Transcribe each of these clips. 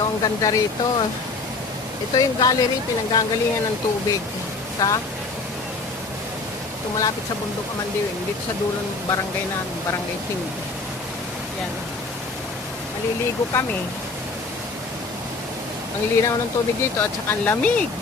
Ito ang ganda rito. Ito yung gallery, pinanggagalingan ng tubig. Ito malapit sa bundok Amandiwin, dito sa dulong barangay na, barangay 5. Yan. Maliligo kami. Ang linaw ng tubig dito at saka ang lamig.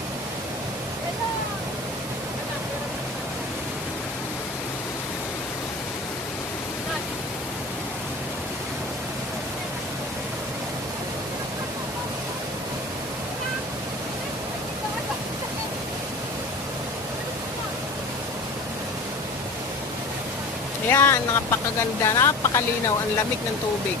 Ayan, napakaganda, napakalinaw, ang lamig ng tubig.